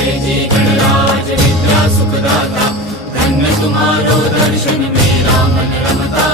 जय जी गणराज विद्या सुखदाता, धन्य तुम्हारो दर्शन मेरा मन रमता।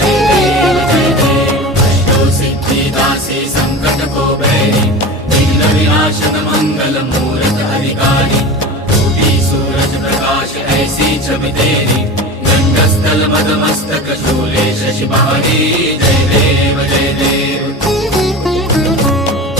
जय देव जय देव, अष्टो सिद्धि दासी संकट को बैरी, विघ्न विनाशन मंगल मूरत अधिकारी। कोटि सूरज प्रकाश ऐसी छवि तेरी, गंडस्थल मदमस्तक शूले शशि बहारी। जय देव जय देव,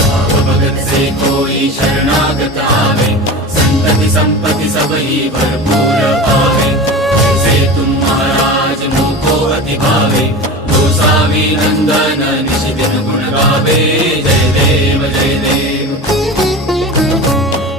भाव भगत से कोई शरणागत आवे, संतति संपत्ति सब ही भरपूर पावे। जैसे तुम महाराज मुझको अति भावे, गोसावी नंदन निश दिन गुण गावे। जय देव जय देव,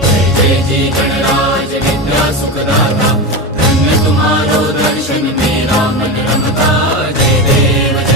जय जय जी गणराज विद्या सुखदाता, धन्य तुम्हारो दर्शन मेरा मन रमता। जय देव जय